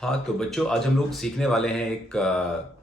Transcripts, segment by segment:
हाँ, तो बच्चों आज हम लोग सीखने वाले हैं एक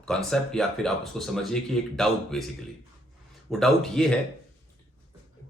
कॉन्सेप्ट या फिर आप उसको समझिए कि एक डाउट बेसिकली। वो डाउट ये है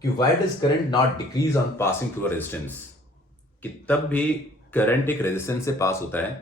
कि why does current not decrease on passing through a resistance. कि तब भी करंट एक रेजिस्टेंस से पास होता है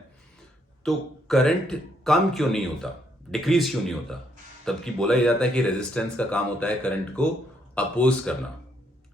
तो करंट कम क्यों नहीं होता, डिक्रीज क्यों नहीं होता। तब कि बोला जाता है कि रेजिस्टेंस का काम होता है करंट को अपोज करना,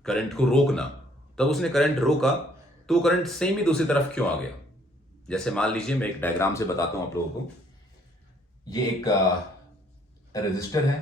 करंट को रोकना। तब उसने करंट रोका तो करंट सेम ही दूसरी तरफ क्यों आ गया। जैसे मान लीजिए मैं एक डायग्राम से बताता हूं आप लोगों को। ये एक रेजिस्टर है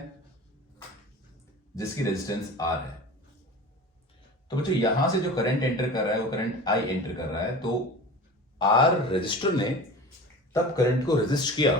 जिसकी रेजिस्टेंस आर है। तो बच्चों यहां से जो करंट एंटर कर रहा है वो करंट आई एंटर कर रहा है। तो आर रेजिस्टर ने तब करंट को रेजिस्ट किया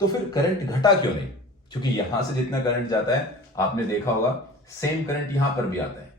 तो फिर करंट घटा क्यों नहीं, क्योंकि यहां से जितना करंट जाता है आपने देखा होगा सेम करंट यहां पर भी आता है।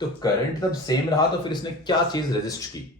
तो करंट तब सेम रहा तो फिर इसने क्या चीज रेजिस्ट की,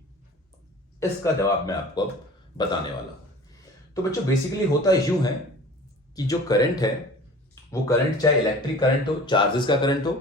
इसका जवाब मैं आपको अब बताने वाला। तो बच्चों बेसिकली होता यूं है कि जो करंट है वो करंट चाहे इलेक्ट्रिक करंट हो, चार्जेस का करंट हो,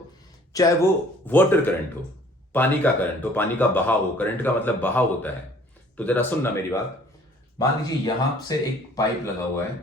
चाहे वो वाटर करंट हो, पानी का करंट हो, पानी का बहाव हो। करंट का मतलब बहाव होता है। तो जरा सुनना मेरी बात। मान लीजिए यहां से एक पाइप लगा हुआ है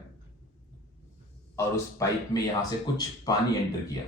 और उस पाइप में यहां से कुछ पानी एंटर किया,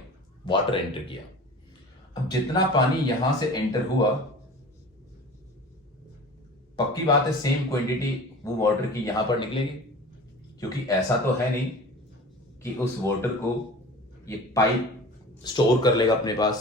वाटर एंटर किया। अब जितना पानी यहां से एंटर हुआ, पक्की बात है सेम क्वांटिटी वो वाटर की यहां पर निकलेगी, क्योंकि ऐसा तो है नहीं कि उस वाटर को ये पाइप स्टोर कर लेगा अपने पास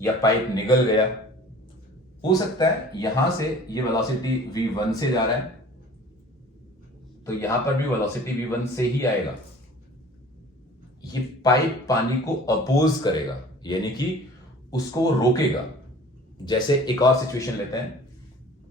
या पाइप निगल गया। हो सकता है यहां से ये वेलोसिटी v1 से जा रहा है तो यहां पर भी वेलोसिटी v1 से ही आएगा। ये पाइप पानी को अपोज करेगा, यानी कि उसको वो रोकेगा। जैसे एक और सिचुएशन लेते हैं।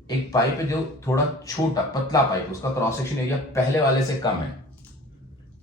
एक पाइप है जो थोड़ा छोटा पतला पाइप, उसका क्रॉस सेक्शन एरिया पहले वाले से कम है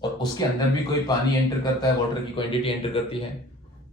और उसके अंदर भी कोई पानी एंटर करता है, वाटर की क्वांटिटी एंटर करती है,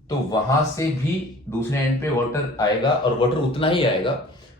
तो वहां से भी दूसरे एंड पे वाटर आएगा और वाटर उतना ही आएगा।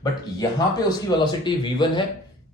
बट यहां पे उसकी वेलोसिटी v1 है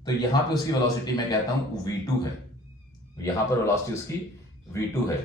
तो यहां पे उसकी वेलोसिटी मैं कहता हूं v2 है। यहां पर वेलोसिटी उसकी v2 है।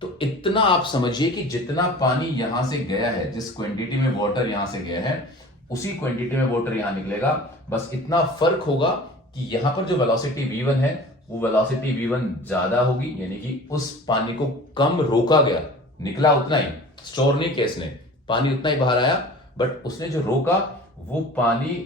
तो इतना आप समझिए कि जितना पानी यहां से गया है, जिस क्वांटिटी में वाटर यहां से गया है उसी क्वांटिटी में वाटर यहां निकलेगा। बस इतना फर्क होगा कि यहां पर जो वेलोसिटी v1 है वो वेलोसिटी v1 ज्यादा होगी, यानी कि उस पानी को कम रोका गया, निकला उतना ही, स्टोर नहीं किया इसने, पानी उतना ही बाहर आया। बट उसने जो रोका वो पानी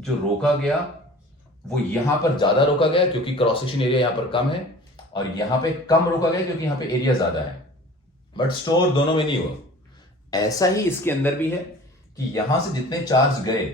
जो रोका गया वो यहां पर ज्यादा रोका गया क्योंकि क्रॉस सेक्शन एरिया यहां पर कम है, और यहां पे कम रोका गया क्योंकि यहां पे एरिया ज्यादा है। बट स्टोर दोनों में नहीं हुआ। ऐसा ही इसके अंदर भी है कि यहां से जितने चार्ज गए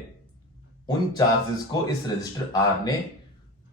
उन चार्जेस को इस रजिस्टर आर ने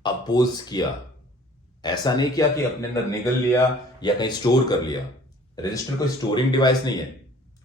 अपोज किया। ऐसा नहीं किया कि अपने अंदर निगल लिया या कहीं स्टोर कर लिया। रजिस्टर कोई स्टोरिंग डिवाइस नहीं है।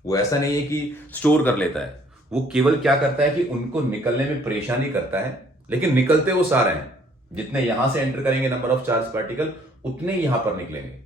वो ऐसा नहीं है कि स्टोर कर लेता है। वो केवल क्या करता है कि उनको निकलने में परेशानी करता है, लेकिन निकलते वो सारे हैं। जितने यहां से एंटर करेंगे नंबर ऑफ चार्ज पार्टिकल उतने ही यहां पर निकलेंगे।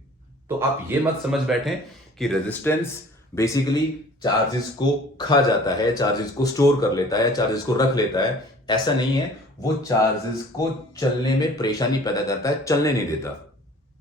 तो आप ये मत समझ बैठे कि रेजिस्टेंस बेसिकली चार्जेस को खा जाता है, चार्जेस को स्टोर कर लेता है, चार्जेस को रख लेता है। ऐसा नहीं है। वो चार्जेस को चलने में परेशानी पैदा करता है, चलने नहीं देता।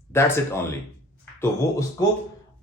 That's it only. तो वो उसको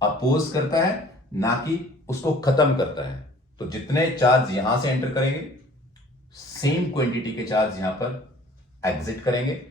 अपोज करता है, ना कि उसको खत्म करता है। तो जितने चार्ज यहां से एंटर करेंगे सेम क्वांटिटी के चार्ज यहां पर एग्जिट करेंगे।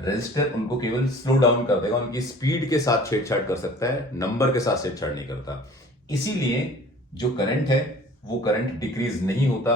रजिस्टर उनको केवल स्लो डाउन कर देगा, उनकी स्पीड के साथ छेड़छाड़ कर सकता है, नंबर के साथ छेड़छाड़ नहीं करता। इसीलिए जो करंट है वो करंट डिक्रीज नहीं होता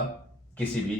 किसी भी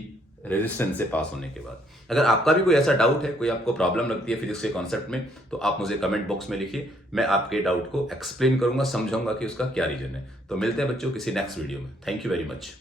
रेजिस्टेंस से पास होने के बाद। अगर आपका भी कोई ऐसा डाउट है, कोई आपको प्रॉब्लम लगती है फिजिक्स के कॉन्सेप्ट में, तो आप मुझे कमेंट बॉक्स में लिखिए। मैं आपके डाउट को एक्सप्लेन करूंगा, समझाऊंगा कि उसका क्या रीजन है। तो मिलते हैं बच्चों किसी नेक्स्ट वीडियो में। Thank you very much.